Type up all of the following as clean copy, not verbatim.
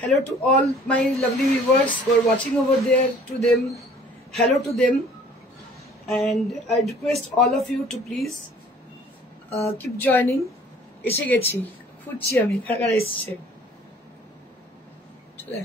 Hello to all my lovely viewers who are watching over there. To them, hello to them, and I request all of you to please keep joining. এসে গেছি, খুঁজছি আমি কারা এসছে। চলে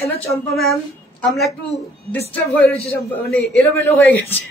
হ্যালো চম্পা ম্যাম, আমরা একটু ডিস্টার্ব হয়ে রয়েছে, মানে এলোমেলো হয়ে গেছে।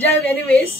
যাই হোক, anyways,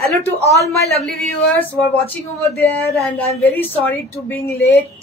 hello to all my lovely viewers who are watching over there, and I'm very sorry to being late.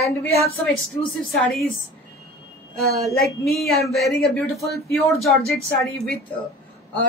And we have some exclusive sarees. Like me, I'm wearing a beautiful pure Georgette saree with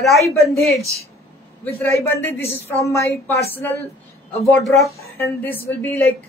Rai bandage. With Rai bandage, this is from my personal wardrobe, and this will be like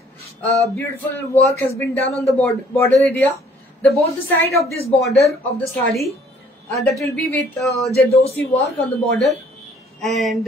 beautiful work has been done on the border area. Both the side of this border of the saree, that will be with Jardosi work on the border, and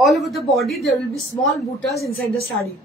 all over the body there will be small buttas inside the saree.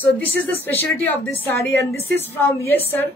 So this is the specialty of this saree, and this is from, yes sir,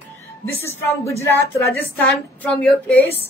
this is from Gujarat, Rajasthan, from your place.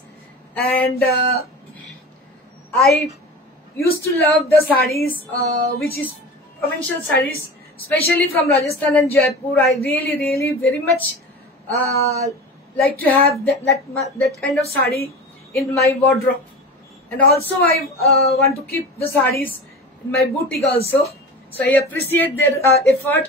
And I used to love the sarees, which is provincial sarees, especially from Rajasthan and Jaipur. I really very much like to have that kind of saree in my wardrobe. And also I want to keep the sarees in my boutique also. So I appreciate their effort,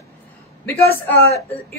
because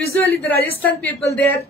usually the Rajasthan people, they're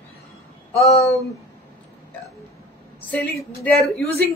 they're using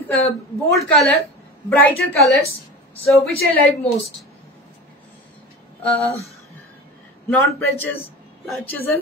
bold color, brighter colors, so which I like most. Non-purchasal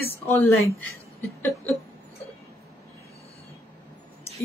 is online.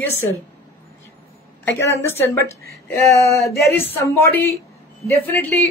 Yes sir, I can understand, but there is somebody, definitely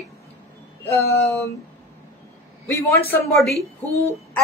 we want somebody who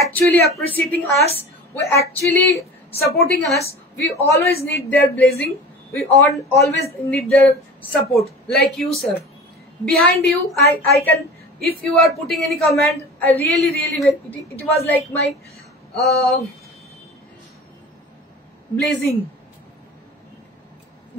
actually appreciating us, who actually supporting us. We always need their blessing, we always need their support, like you sir. Behind you, I can, if you are putting any comment, I really it was like my blessing.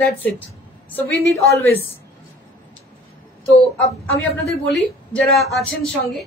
That's it. So we need always. তো আমি আপনাদের বলি, যারা আছেন সঙ্গে,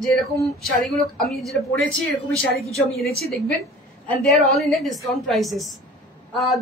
যে এরকম শাড়িগুলো আমি যেটা পরেছি, এরকমই শাড়ি কিছু আমি এনেছি, দেখবেন, and they are all in a discount prices.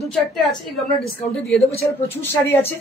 দু চারটে আছে যেগুলো আমরা ডিসকাউন্টে দিয়ে দেবো, এছাড়া প্রচুর শাড়ি আছে।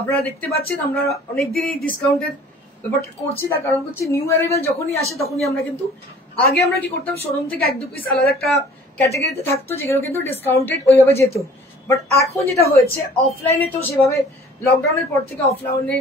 আপনারা দেখতে পাচ্ছেন আমরা অনেকদিন এই ডিসকাউন্টের ব্যাপারটা করছি, তার কারণ হচ্ছে নিউ অ্যারাইভেল যখনই আসে তখনই আমরা কিন্তু, আগে আমরা কি করতাম, শোরুম থেকে এক দু পিস আলাদা একটা ক্যাটাগরিতে থাকতো, যেগুলো কিন্তু ডিসকাউন্টেড ওইভাবে যেত। বাট এখন যেটা হয়েছে, অফলাইনে তো সেভাবে, লকডাউনের পর থেকে অফলাইনে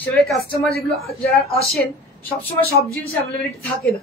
সেভাবে কাস্টমার যেগুলো যারা আসেন, সবসময় সব জিনিস অ্যাভেলেবিলিটি থাকে না।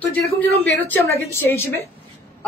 তো যেরকম বেরোচ্ছে, আমরা কিন্তু সেই হিসেবে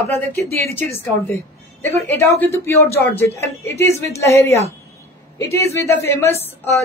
আপনাদেরকে দিয়ে দিচ্ছি ডিসকাউন্টে। দেখুন, এটাও কিন্তু pure georgette, and it is with Laheria. It is with the famous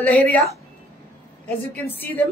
Laheria. As you can see them,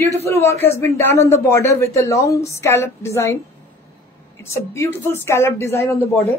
beautiful work has been done on the border with a long scallop design. It's a beautiful scallop design on the border,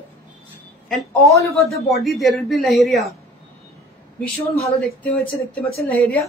and all over the body there will be Laheria. ভীষণ ভালো দেখতে হয়েছে, দেখতে পাচ্ছেন Laheria।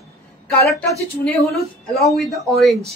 কালারটা হচ্ছে চুনে হলুদ along with the orange,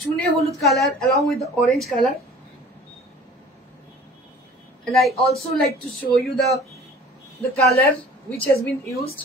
চুনে হলুদ colour along with the orange color. And I also like to show you the color which has been used.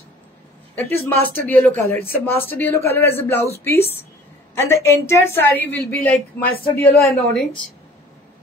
That is mustard yellow color. It's a mustard yellow color as a blouse piece, and the entire saree will be like mustard yellow and orange.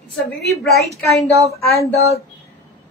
It's a very bright kind of, and the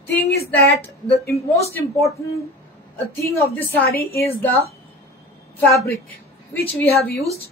thing is that the most important thing of this saree is the fabric which we have used.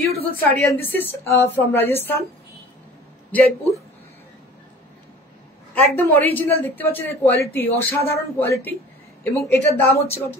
Beautiful saree, and this is from Rajasthan, Jaipur. একদম অরিজিনাল, দেখতে পাচ্ছেন এর কোয়ালিটি, অসাধারণ কোয়ালিটি। এবং এটার দাম হচ্ছে কত?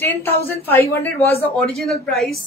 10,500 was the original price.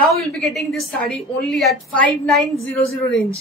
Now you'll be getting this saree only at 5900 range.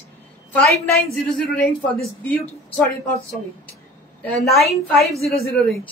5900 range for this beautiful, 9500 range.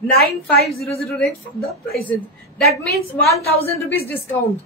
9500 range for the prices. That means 1000 rupees discount.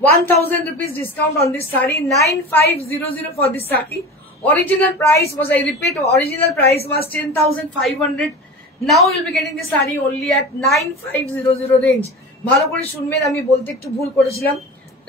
1000 rupees discount on this saree. 9500 for this saree. Original price was, I repeat, original price was 10,500. Now you'll be getting this saree only at 9500 range. ভালো করে শুনবেন, আমি বলতে একটু ভুল করেছিলাম,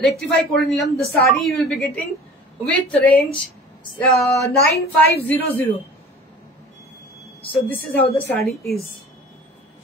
rectify করে নিলাম. The saree you will be getting with range 9500. So this is how the saree is.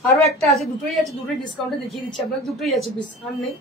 আরো একটা আছে, দুটোই আছে, দুটোই ডিসকাউন্টে দেখিয়ে দিচ্ছি আপনাকে, দুটোই আছে, পিস আর নেই,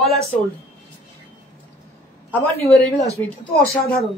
অল আর সোল্ড. আবার নিউ অ্যারাইভেল আসবে. এটা তো অসাধারণ,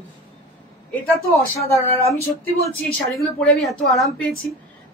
এটা তো অসাধারণ. আর আমি সত্যি বলছি, এই শাড়িগুলো পরে আমি এত আরাম পেয়েছি,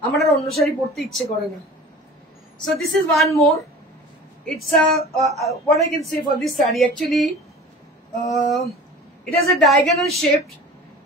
আমার আর অন্য শাড়ি পরতে ইচ্ছে করে না. So this is one more. It's a what I can say for this saree. Actually, it has a diagonal shaped.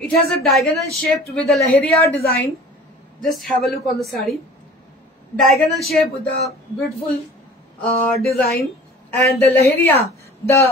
It has a diagonal shaped with a lahariya design. Just have a look on the saree. Diagonal shape with a beautiful design, and the lahariya, the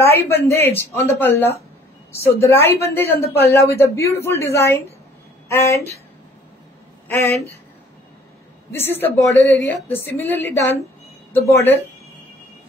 rai bandage on the palla. So the rai bandage on the palla with a beautiful design, and this is the border area. The similarly done the border,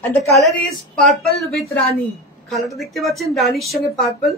and the color is purple with rani. Color ta dekhte pacchen, raniর সঙ্গে purple,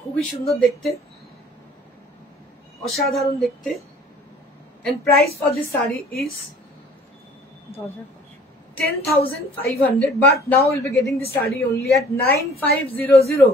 খুবই সুন্দর দেখতে, অসাধারণ দেখতে. And price for this saree is 10,500, but now we'll be getting this saree only at 9500.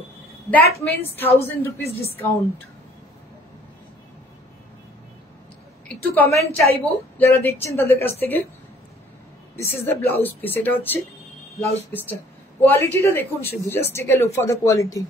That means 1000 rupees discount. একটু কমেন্ট চাইবো যারা দেখছেন তাদের কাছ থেকে. This is the blouse piece. এটা হচ্ছে ব্লাউজ পিসটা. কোয়ালিটিটা দেখুন শুধু, just take a look for the quality.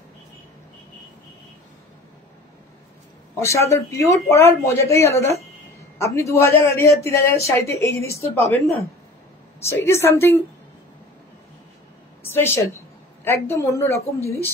অসাধারণ, পিওর পরার মজাটাই আলাদা. আপনি 2000, 2500, 3000 শাড়িতে এই জিনিস তো পাবেন না. So it is something special, একদম অন্যরকম জিনিস.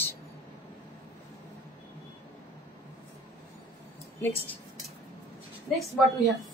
Next what we have?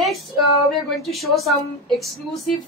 Next we are going to show some exclusive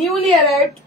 newly arrived.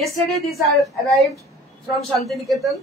Yesterday these are arrived from Shantiniketan.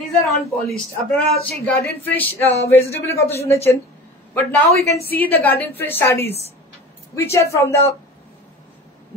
These are unpolished. আপনারা সেই গার্ডেন ফ্রেশ ভেজিটেবলের কথা শুনেছেন, but now you can see the garden fresh sarees which are from the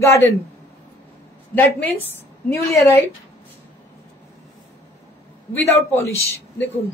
garden. That means newly arrived without polish. দেখুন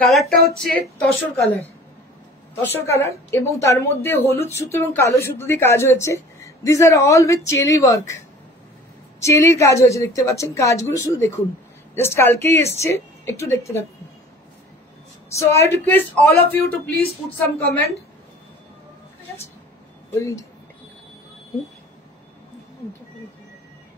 কালারটা হচ্ছে তসর কালার, এবং তার মধ্যে হলুদ সুতো এবং কালো সুতো দিয়ে কাজ হয়েছে. দিস আর অল উইথ চেলি ওয়ার্ক, চেলির কাজ হয়েছে, দেখতে পাচ্ছেন কাজগুলো শুধু দেখুন, জাস্ট কালকেই এসছে, একটু দেখতে থাকুন. So I request all of you to please put some comment.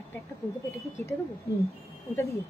একটা কেটে দেবো ওটা দিয়ে.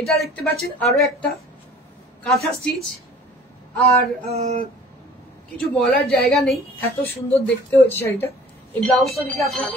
এটা দেখতে পাচ্ছেন আরো একটা কাঁথা স্টিচ, আর কিছু বলার জায়গা নেই, এত সুন্দর দেখতে হয়েছে শাড়িটা. এই ব্লাউজটা দিকে আপনার,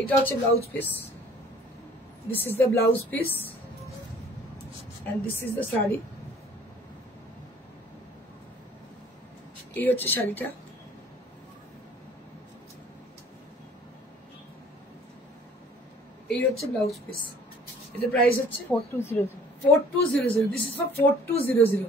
এটা হচ্ছে blouse piece. This is the blouse piece and this is the sari. এই হচ্ছে শাড়িটা. এই হচ্ছে ব্লাউজ পিস. এটা প্রাইস হচ্ছে 4200. This is for 4200,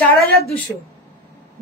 4200.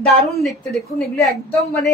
দারুণ দেখতে, দেখুন এগুলো একদম মানে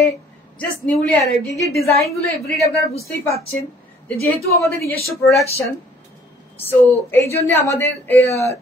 জাস্ট নিউলি অ্যারাইভড. এই যে ডিজাইন গুলো এভরিডে আপনারা বুঝতেই পাচ্ছেন যে যেহেতু আমাদের নিজস্ব প্রোডাকশন, সো এই জন্য আমাদের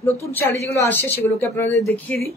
নতুন শাড়ি যেগুলো আসে সেগুলোকে আপনাদের দেখিয়ে দিই.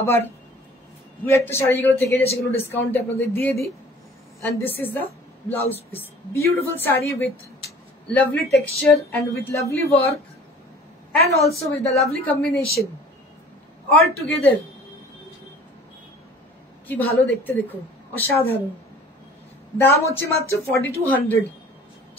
আবার দু একটা শাড়ি যেগুলো থেকে যায় সেগুলো ডিসকাউন্টে আপনাদের দিয়ে দিই. And this is the blouse piece. Beautiful sari with lovely texture and with lovely work, and also with the lovely combination all together. কি ভালো দেখতে, দেখুন অসাধারণ. দাম হচ্ছে মাত্র 4200,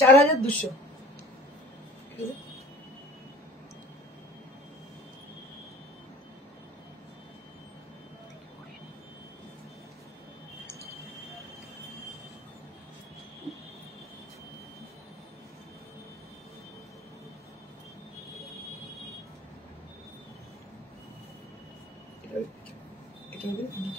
4200.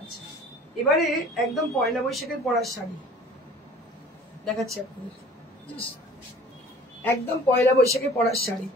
আচ্ছা, এবারে একদম পয়লা বৈশাখের পরার শাড়ি দেখাচ্ছি আপনাদের। একদম পয়লা বৈশাখে পরার শাড়ি।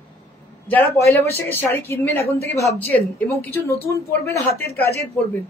যারা পয়লা বৈশাখের শাড়ি কিনবেন এখন থেকে ভাবছেন এবং কিছু নতুন পরবেন, হাতের কাজের পরবেন,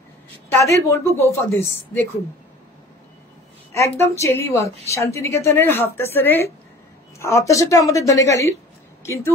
তাদের বলবো গো ফর দিস। দেখুন একদম চেলি ওয়ার্ক, শান্তিনিকেতনের হাফতাসারটা আমাদের ধনেখালির, কিন্তু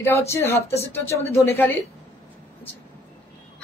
এটা হচ্ছে হাফতাসারটা হচ্ছে আমাদের ধনেখালির,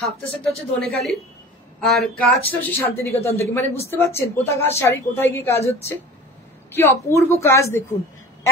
হাফতাসারটা হচ্ছে ধনেখালির, আর কাজটা হচ্ছে শান্তিনিকেতন থেকে। মানে বুঝতে পারছেন কোথা কাজ শাড়ি কোথায় গিয়ে কাজ হচ্ছে, কি অপূর্ব কাজ দেখুন।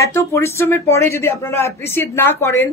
এত পরিশ্রমের পরে যদি আপনারা অ্যাপ্রিসিয়েট না করেন,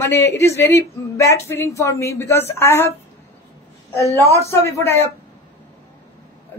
মানে it is very bad feeling for me, because I have lots of effort I have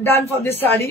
done for this sari.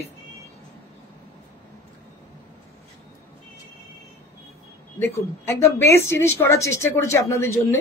দেখুন একদম বেস্ট জিনিস করার চেষ্টা করেছি আপনাদের জন্য।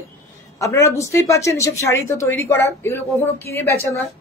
আপনারা বুঝতেই পারছেন এসব শাড়ি তো তৈরি করার, এগুলো কখনো কিনে বেচা নয়।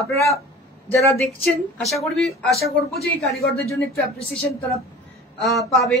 আপনারা যারা দেখছেন আশা করবো যে এই কারিগরদের জন্য একটু অ্যাপ্রিসিয়েশন তারা পাবে।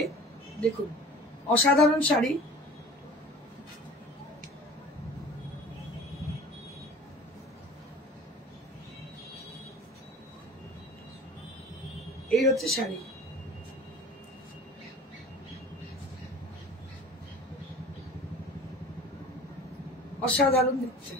দেখুন অসাধারণ শাড়ি, এই হচ্ছে শাড়ি। অসাধারণ দেখতে।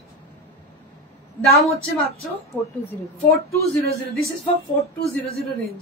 দাম হচ্ছে মাত্র 4200। দিস ইজ ফর 4200 রেঞ্জ।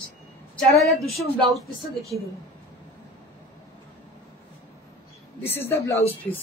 4200 ব্লাউজ পিসটা দেখিয়ে দেবো। This is the blouse piece.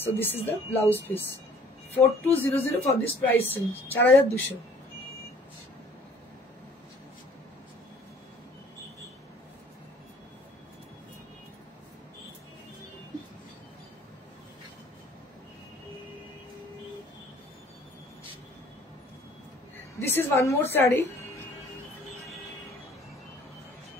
So this is the blouse piece. 4200 for this price range, 4200। This is one more saree.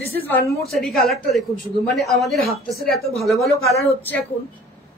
This is one more saree. কালারটা দেখুন শুধু, মানে আমাদের হাফতাসের এত ভালো ভালো কালার হচ্ছে এখন,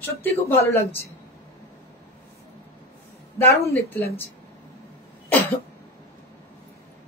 সত্যি খুব ভালো লাগছে, দারুণ দেখতে লাগছে।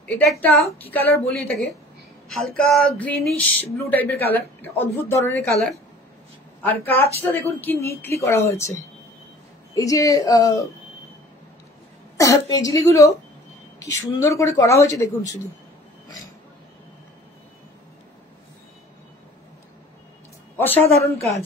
এটা একটা কি কালার বলি এটাকে, হালকা গ্রিনিশ ব্লু টাইপের কালার, অদ্ভুত ধরনের কালার। আর কাজটা দেখুন কি নিটলি করা হয়েছে। এই যে পেজলি গুলো কি সুন্দর করে করা হয়েছে দেখুন শুধু, অসাধারণ কাজ।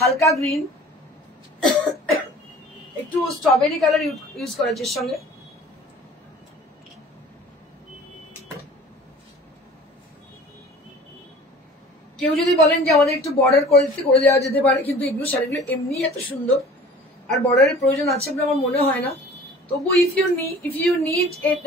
হালকা গ্রিন, একটু স্ট্রবেরি কালার ইউজ করেছে এর সঙ্গে। কেউ যদি বলেন যে আমাদের একটু বর্ডার করে দিতে, করে দেওয়া যেতে পারে, কিন্তু এগুলো শাড়িগুলো এমনি এত সুন্দর আর বর্ডারের প্রয়োজন আছে বলে আমার মনে হয় না। তবু if you need it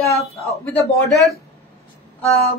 with the border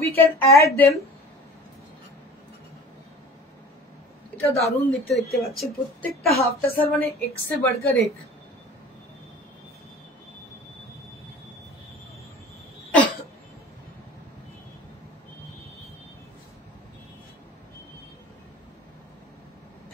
we can add them. এটা দারুণ দেখতে পাচ্ছেন, প্রত্যেকটা হাফতাসার মানে এক সে বাড়কর এক।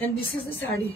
And this is the saree.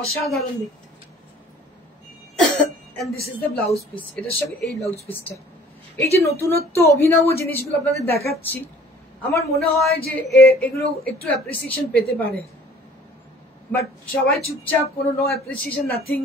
অসাধারণ দেখতে। And this is the blouse piece. এটার সঙ্গে এই ব্লাউজ পিসটা। এই যে নতুনত্ব অভিনব জিনিসগুলো আপনাদের দেখাচ্ছি, আমার মনে হয় যে এগুলো একটু অ্যাপ্রিসিয়েশন পেতে পারে, বাট সবাই চুপচাপ, কোনো no appreciation, nothing.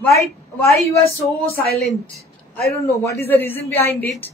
Why you are so silent? I don't know what is the reason behind it.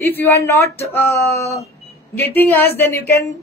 If you are not getting us, then you can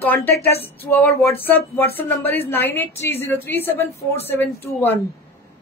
contact us through our WhatsApp. WhatsApp number is 9830374721.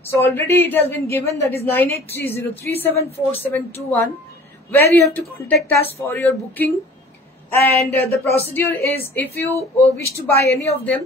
So already it has been given, that is 9830374721, where you have to contact us for your booking. And the procedure is, if you wish to buy any of them,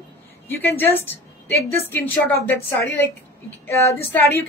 you can just take the screenshot of that saree. Like this saree,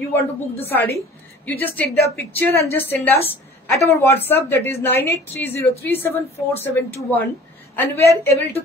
you want to book the saree, you just take the picture and just send us at our WhatsApp, that is 9830374721. And we are able to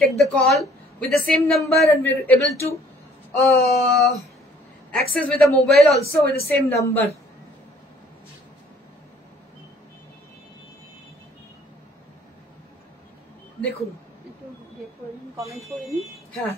take the call with the same number, and we are able to access with the mobile also with the same number. দেখুন একটু কমেন্ট করে নিন। হ্যাঁ,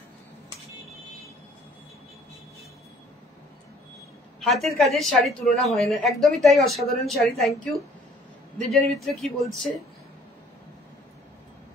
হাতের কাজের শাড়ি তুলনা হয় না, একদমই তাই, অসাধারণ শাড়ি। Thank you. দেবজানী মিত্র কি বলছে?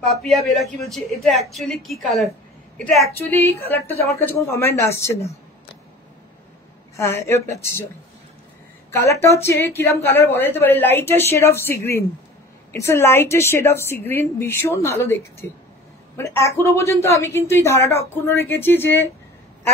পাপিয়া বেরা কি বলছে? এটা অ্যাকচুয়ালি কি কালার? এটা অ্যাকচুয়ালি এই কালারটা আমার কাছে কোনো কমেন্ট আসছে না। হ্যাঁ, এবার পাচ্ছি। চলো, কালারটা হচ্ছে কিরম কালার বলা যেতে পারে, lighter shade of sea green. It's a lighter shade of sea green, ভীষণ ভালো দেখতে। মানে এখনো পর্যন্ত আমি কিন্তু এই ধারাটা অক্ষুণ্ণ রেখেছি যে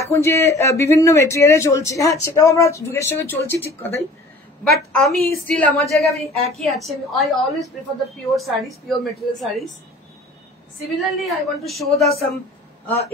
এখন যে বিভিন্ন মেটেরিয়ালে চলছে, হ্যাঁ সেটাও আমরা যুগের সঙ্গে চলছি, ঠিক কথাই, বাট আমি স্টিল আমার জায়গায় আমি একই আছি। I always prefer the pure saris, pure material saris. Similarly, I want to show the some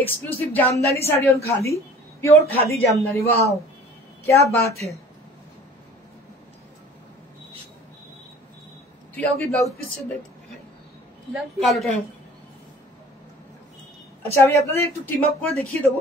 exclusive jamdani sari on khadi, pure khadi jamdani. Wow, क्या बात है। তুই আমাকে ব্লাউজ পিস কালোটা। আচ্ছা, আমি আপনাদের একটু টিম আপ করে দেখিয়ে দেবো।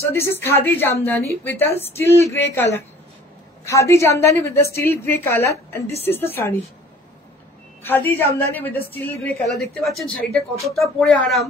So this is khadi jamdani with a steel grey colour, khadi jamdani with the steel grey colour, and this is the sari. Khadi jamdani with the steel grey colour. দেখতে পাচ্ছেন শাড়িটা কতটা পরে আরাম,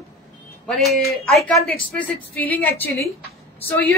মানে I can't express it's feeling actually. So you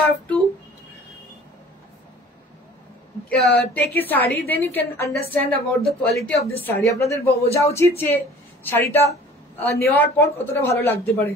have to take a sari, then you can understand about the quality of this sari. আপনাদের বোঝা উচিত যে শাড়িটা নেওয়ার পর কতটা ভালো লাগতে পারে।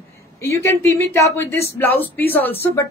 You can team it up with this blouse piece also, but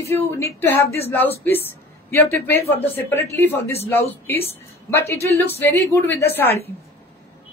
if you need to have this blouse piece, you have to pay for the separately for this blouse piece, but it will looks very good with the saree.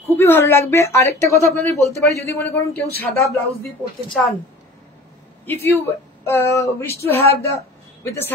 খুবই ভালো লাগবে। আরেকটা কথা আপনাদের বলতে পারি, যদি মনে করুন কেউ সাদা ব্লাউজ দিয়ে পরতে চান, if you wish to have the with the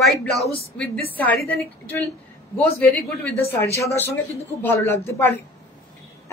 white blouse with this saree, then it will goes very good with the saree. সাদার সঙ্গে কিন্তু খুব ভালো লাগতে পারে।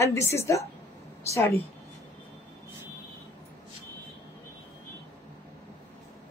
and this is the saree.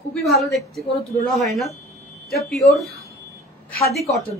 খুবই ভালো দেখতে, কোনো তুলনা হয় না। এটা পিওর khadi cotton.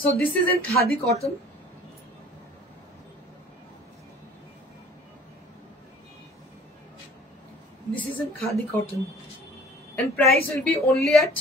So this is in khadi cotton. This is in khadi cotton, and price will be only at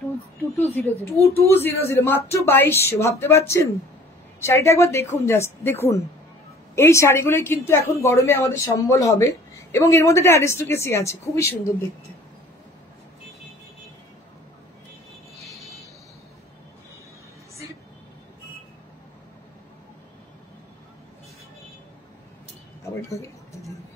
2200, মাত্র 2200। ভাবতে পারছেন? শাড়িটা একবার দেখুন, জাস্ট দেখুন। এই শাড়িগুলোই কিন্তু এখন গরমে আমাদের সম্বল হবে, এবং এর মধ্যে একটা অ্যারিস্টোক্রেসি আছে, খুবই সুন্দর দেখতে।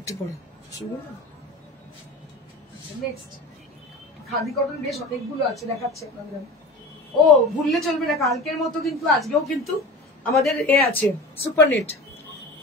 একটু পরে নেক্সট খাদি কটন বেশ অনেকগুলো আছে, দেখাচ্ছে আপনাদের। ও ভুললে চলবে না, কালকের মতো কিন্তু আজকেও কিন্তু আমাদের এ আছে সুপার নেট,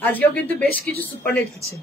আজকেও কিন্তু বেশ কিছু সুপার নেট আছে।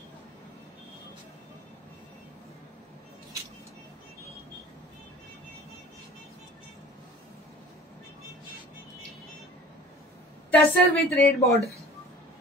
Tassel with red border.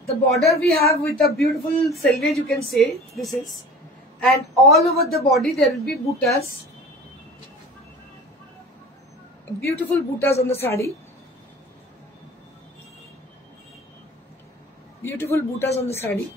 The border we have with a beautiful selvage, you can say this is, and all over the body there will be buttas, beautiful buttas on the sari, beautiful buttas on the sari.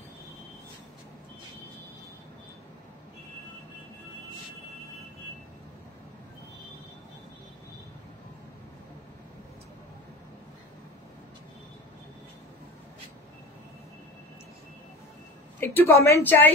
একটু কমেন্ট চাই।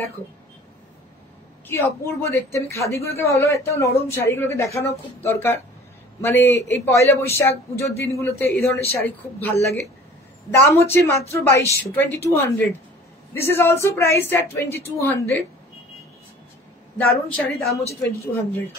দেখো কি অপূর্ব দেখতে। আমি খাদিগুলোকে ভাবলাম এত নরম শাড়িগুলোকে দেখানো খুব দরকার, মানে এই পয়লা বৈশাখ পুজোর দিনগুলোতে এই ধরনের শাড়ি খুব ভাল লাগে। দাম হচ্ছে মাত্র 2200, 2200। দিস ইজ অলসো প্রাইস এট 2200। দারুণ শাড়ি, দাম হচ্ছে 2200।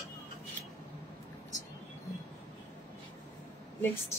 নেক্সট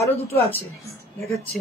আরো দুটো আছে, দেখাচ্ছি।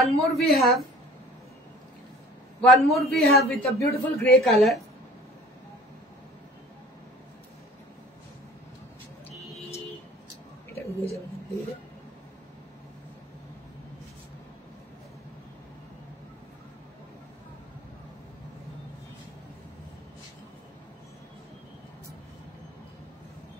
One more we have with a beautiful grey color. হয়ে যাবে ধীরে।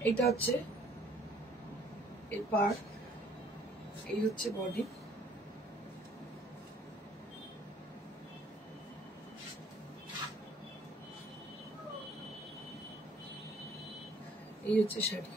এটা হচ্ছে এর পার্ট, এই হচ্ছে বডি। এই হচ্ছে শাড়ি।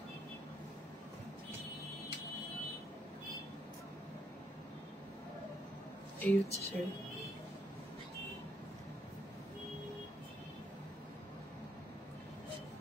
এই হচ্ছে শাড়ি।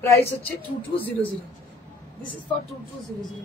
প্রাইস হচ্ছে 2200। This is for 2200।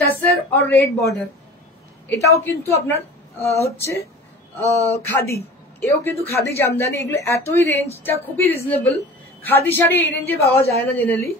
টাসের আর রেড বর্ডার, এটাও কিন্তু আপনার হচ্ছে খাদি, এও কিন্তু খাদি জামদানি। এগুলো এতই রেঞ্জটা খুবই রিজনেবল। খাদি শাড়ি এই রেঞ্জে পাওয়া যায় না জেনারেলি।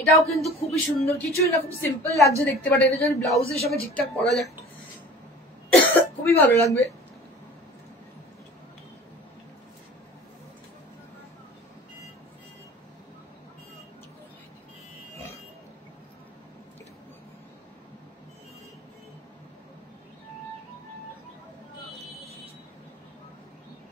এটাও কিন্তু খুবই সুন্দর, কিছুই না, খুব সিম্পল লাগছে দেখতে পারেন। এটা যদি ব্লাউজের সঙ্গে ঠিকঠাক পরা যায় খুবই ভালো লাগবে।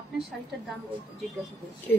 আপনার শাড়িটার দাম জিজ্ঞাসা করছি।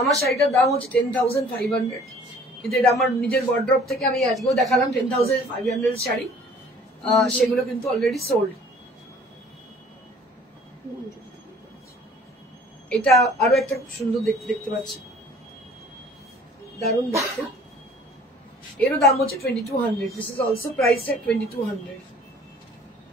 আমার শাড়িটার দাম হচ্ছে 10,500, কিন্তু এটা আমার নিজের ওয়ার্ড্রপ থেকে আমি আজকেও দেখালাম 10,500 শাড়ি, সেগুলো কিন্তু অলরেডি সোল্ড। এটা আরো একটা খুব সুন্দর দেখতে পাচ্ছি, দারুণ দেখতে। এরও দাম হচ্ছে 2200। দিস ইজ অলসো প্রাইস এট 2200।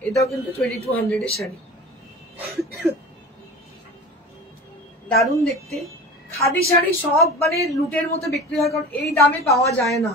এটাও কিন্তু 2200 এর শাড়ি, দারুণ দেখতে। খাদি শাড়ি সব মানে লুটের মতো বিক্রি হয়, কারণ এই দামে পাওয়া যায় না।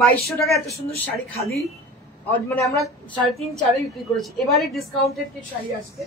2200 টাকা এত সুন্দর শাড়ি খাদি, মানে আমরা 3.5-4 বিক্রি করেছি। এবারে ডিসকাউন্টেড কিছু শাড়ি আসবে,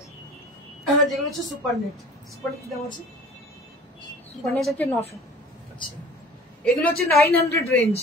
যেগুলো হচ্ছে সুপারনেট। সুপারনেট কি দাম আছে? সুপারনেট হচ্ছে 900। আচ্ছা, এগুলো হচ্ছে 900 range.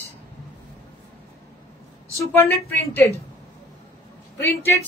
Supernet printed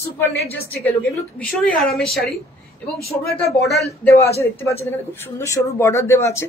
supernet, just take a look. এগুলো ভীষণই আরামের শাড়ি এবং সরু একটা বর্ডার দেওয়া আছে, দেখতে পাচ্ছেন এখানে খুব সুন্দর সরু বর্ডার দেওয়া আছে।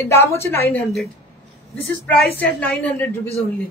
এর দাম হচ্ছে 900। This is price at 900 rupees only.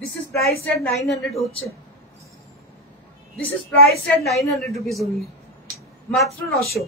This is price at 900 হচ্ছে। This is price at 900 rupees only, মাত্র 900।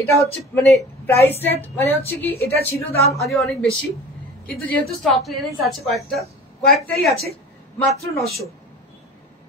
এটা হচ্ছে মানে প্রাইস সেট, মানে হচ্ছে কি এটা ছিল দাম আগে অনেক বেশি, কিন্তু যেহেতু স্টক ক্লিয়ারেন্স আছে কয়েকটাই আছে, মাত্র 900।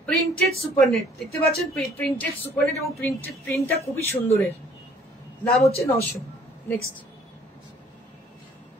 প্রিন্টেড সুপারনেট দেখতে পাচ্ছেন, প্রিন্টেড সুপারনেট এবং প্রিন্টটা খুবই সুন্দরের, দাম হচ্ছে 900। নেক্সট,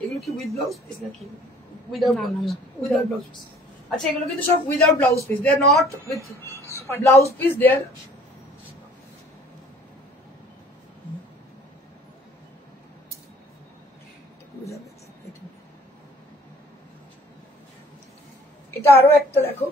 এগুলো কি উইথ ব্লাউজ পিস নাকি উইদাউট ব্লাউজ পিস? আচ্ছা, এগুলো কিন্তু সব without blouse piece, they are not with blouse piece, they are এটা আরো একটা দেখো।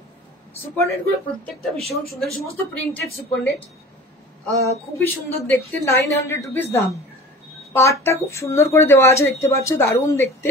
সুপারনেট গুলো প্রত্যেকটা ভীষণ সুন্দর, সমস্ত প্রিন্টেড সুপারনেট, খুবই সুন্দর দেখতে। 900 রুপিস দাম। পাটটা খুব সুন্দর করে দেওয়া আছে, দেখতে পাচ্ছ, দারুণ দেখতে।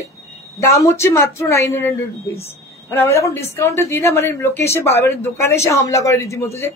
দাম হচ্ছে মাত্র 900 রুপিস। মানে আমরা যখন ডিসকাউন্টে দিই না, মানে লোকে এসে দোকানে এসে হামলা করে রীতিমতো, যে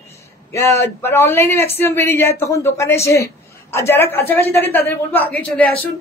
মানে অনলাইনে ম্যাক্সিমাম বেরিয়ে যায়, তখন দোকানে এসে। আর যারা কাছাকাছি থাকেন তাদের বলবো আগে চলে আসুন,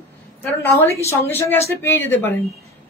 কারণ না হলে কি সঙ্গে সঙ্গে আসলে পেয়ে যেতে পারেন,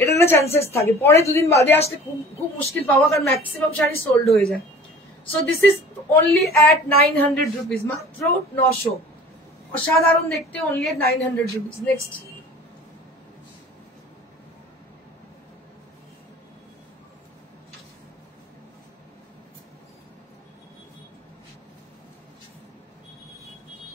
এটা একটা চান্সেস থাকে। পরে দুদিন বাদে আসলে খুব মুশকিল পাওয়া, কারণ ম্যাক্সিমাম শাড়ি সোল্ড হয়ে যায়। So this is only at 900 রুপিস, মাত্র 900। অসাধারণ দেখতে, only at 900 rupees. Next.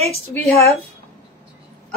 Next we have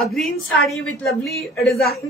a green sari with lovely design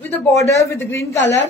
with a border with the green color.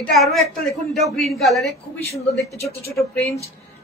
এটা আরো একটা দেখুন, এটাও গ্রিন কালারে, খুবই সুন্দর দেখতে, ছোট ছোট প্রিন্ট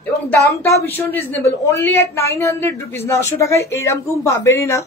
এবং দামটাও ভীষণ রিজনেবল, অনলি এট 900 রুপিস। 900 টাকায় এইরকম পাবেনই না।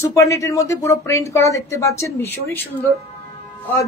সুপার নেটের মধ্যে পুরো প্রিন্ট করা দেখতে পাচ্ছেন, ভীষণই সুন্দর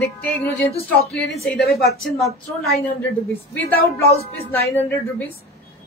দেখতে। এগুলো যেহেতু স্টক ক্লিয়ারেন্স এই দামে পাচ্ছেন মাত্র 900 রুপিস উইদাউট ব্লাউজ পিস। 900 রুপিস,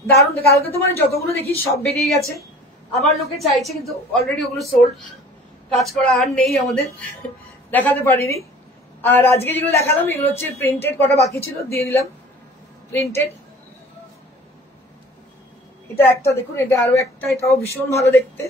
দারুণ। কালকে তো মানে যতগুলো দেখি সব বেরিয়ে গেছে, আবার লোকে চাইছে কিন্তু অলরেডি ওগুলো সোল্ড, কাজ করা আর নেই আমাদের, দেখাতে পারিনি। আর আজকে যেগুলো দেখালাম এগুলো হচ্ছে প্রিন্টেড, কটা বাকি ছিল দিয়ে দিলাম প্রিন্টেড। এটা একটা দেখুন, এটা আরো একটা, এটাও ভীষণ ভালো দেখতে,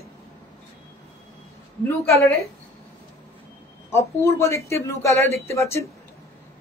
ব্লু কালারে, অপূর্ব দেখতে ব্লু কালার দেখতে পাচ্ছেন।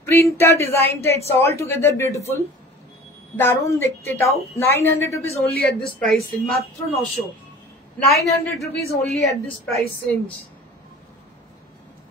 প্রিন্টটা, ডিজাইনটা, ইটস অল টুগেদার বিউটিফুল, দারুণ দেখতে। এটাও 900 rupees only at this price range, মাত্র 900। 900 rupees only at this price range.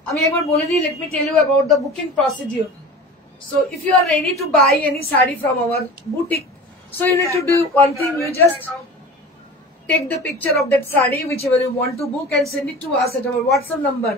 আমি একবার বলে দিই, let me tell you about the booking procedure. So if you are ready to buy any sari from our boutique, so you need to do one thing, you just take the picture of that sari whichever you want to book and send it to us at our WhatsApp number.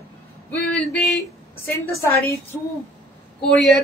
We will be send the sari through courier.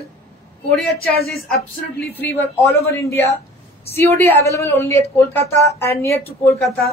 Courier charge is absolutely free for all over India. COD available only at Kolkata and near to Kolkata,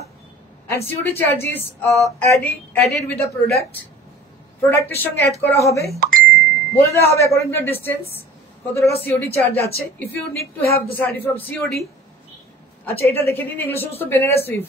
and COD charge is added with the product. প্রোডাক্টের সঙ্গে অ্যাড করা হবে, বলে দেওয়া হবে according to distance কত টাকা COD charge আছে। If you need to have the sari from COD, আচ্ছা এটা দেখে নিন, এগুলো সমস্ত Benaras weave.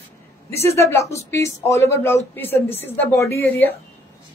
This is the blouse piece, all over blouse piece, and this is the body area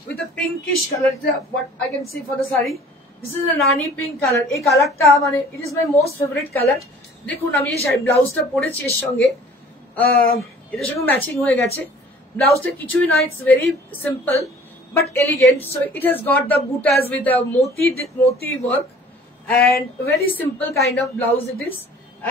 with a pinkish colour. এটা what I can see for the sari, this is a rani pink colour. এই কালারটা মানে it is my most favourite colour. দেখুন আমি এই ব্লাউজটা পরেছি, এর সঙ্গে এটার সঙ্গে ম্যাচিং হয়ে গেছে। ব্লাউজটা কিছুই নয়, it's very simple but elegant. So it has got the buttas with a moti work and very simple kind of blouse it is.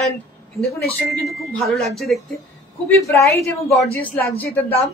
And দেখুন এর সঙ্গে কিন্তু খুব ভালো লাগছে দেখতে, খুবই ব্রাইট এবং গর্জিয়াস লাগছে। এটার দাম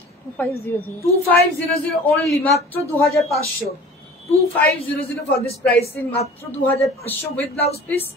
2500 only, মাত্র 2500। 2500 for this price in মাত্র 2500 with blouse piece।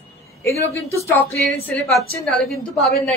এগুলো কিন্তু স্টক ক্লিয়ারেন্স সেলে পাচ্ছেন, নাহলে কিন্তু পাবেন না।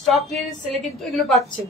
স্টক ক্লিয়ারেন্স সেলে কিন্তু এগুলো পাচ্ছেন।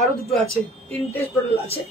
আরো দুটো আছে, তিনটে টোটাল আছে,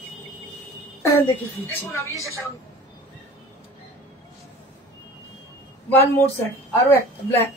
দেখে ফিরছি। ওয়ান মোর শাড়ি, আরো একটা ব্ল্যাক,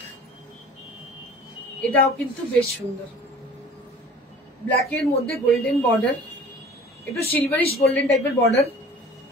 এটাও কিন্তু বেশ সুন্দর, ব্ল্যাকের মধ্যে গোল্ডেন বর্ডার, একটু সিলভারিশ গোল্ডেন টাইপের border.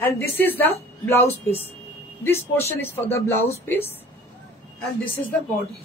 and this is the blouse piece. This portion is for the blouse piece and this is the body.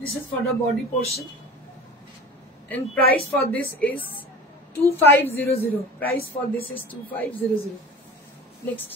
This is for the body portion, and price for this is 2500. Price for this is 2500. Next.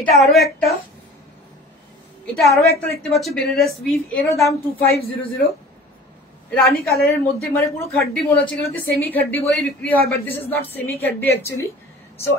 এটা আরো একটা দেখতে পাচ্ছ বেনারস উইভ, এরও দাম 2500। রানী কালারের মধ্যে মানে পুরো খাড্ডি মনে হচ্ছে, এগুলোকে সেমি খাড্ডি বলে বিক্রি হয়, but this is not semi খাড্ডি actually. So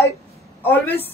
I always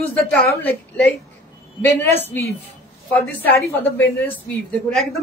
use the term like Benares weave for this saree, for the Benares weave. দেখুন একদম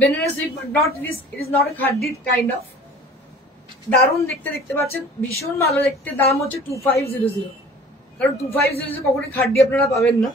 Benares weave, but not it is not a khaddi kind of. দারুণ দেখতে পাচ্ছেন, ভীষণ ভালো দেখতে। দাম হচ্ছে 2500, কারণ 2500 কখনোই খাড্ডি আপনারা পাবেন না।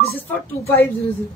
This is for 2500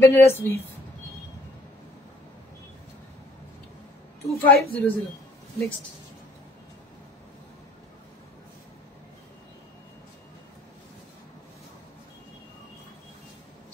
Benares weave, 2500. Next.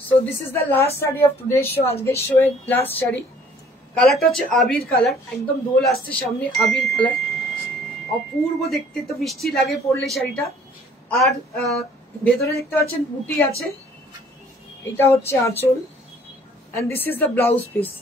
So this is the last saree of today's show. আজকের শো এর লাস্ট শাড়ি। কালারটা হচ্ছে আবির কালার, একদম দোল আসছে সামনে, আবির কালার, অপূর্ব দেখতে, তো মিষ্টি লাগে পরলে শাড়িটা। আর ভেতরে দেখতে পাচ্ছেন বুটি আছে, এটা হচ্ছে আঁচল, and this is the blouse piece.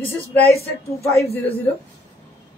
This is price at 2500.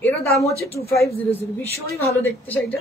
এরও দাম হচ্ছে 2500। ভীষণই ভালো দেখতে, শাড়িটা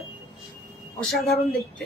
অসাধারণ দেখতে।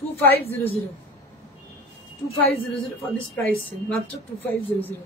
2500 for this price, মাত্র 2500।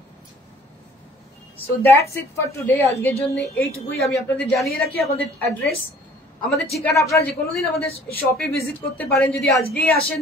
So that's it for today. আজকের জন্য এইটুকুই। আমি আপনাদের জানিয়ে রাখি আমাদের অ্যাড্রেস, আমাদের ঠিকানা। আপনারা যে কোনো দিন আমাদের শপে ভিজিট করতে পারেন। যদি আজকেই আসেন,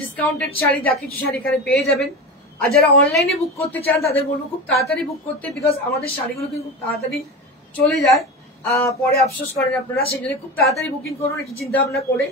ডিসকাউন্টেড শাড়ি যা কিছু শাড়ি এখানে পেয়ে যাবেন। আর যারা অনলাইনে বুক করতে চান তাদের বলবো খুব তাড়াতাড়ি বুক করতে, বিকজ আমাদের শাড়িগুলো কিন্তু খুব তাড়াতাড়ি চলে যায়, পরে আফসোস করেন আপনারা। সেই জন্য খুব তাড়াতাড়ি বুকিং করুন, একটু চিন্তা ভাবনা করে।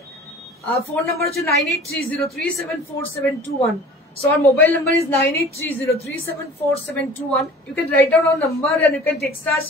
ফোন নাম্বার হচ্ছে 9830374721। So our mobile number is 9830374721. You can write down our number and you can text us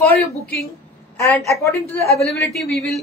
for your booking. And according to the availability, we will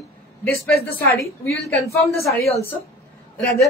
dispatch the sari. We will confirm the sari also, rather.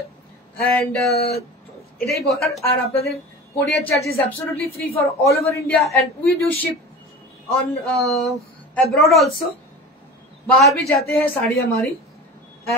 And এটাই বলার। আর আপনাদের courier charge is absolutely free for all over India, and we do ship on abroad also. बाहर भी जाते हैं साड़ी हमारी।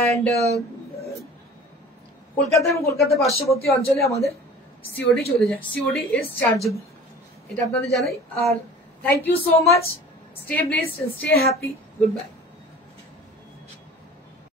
एंड কলকাতা এবং কলকাতা পার্শ্ববর্তী অঞ্চলে আমাদের সিওডি চলে যায়। সিওডি ইজ চার্জেবল, এটা আপনাদের জানাই। আর thank you so much. Stay blessed and stay happy. Good by.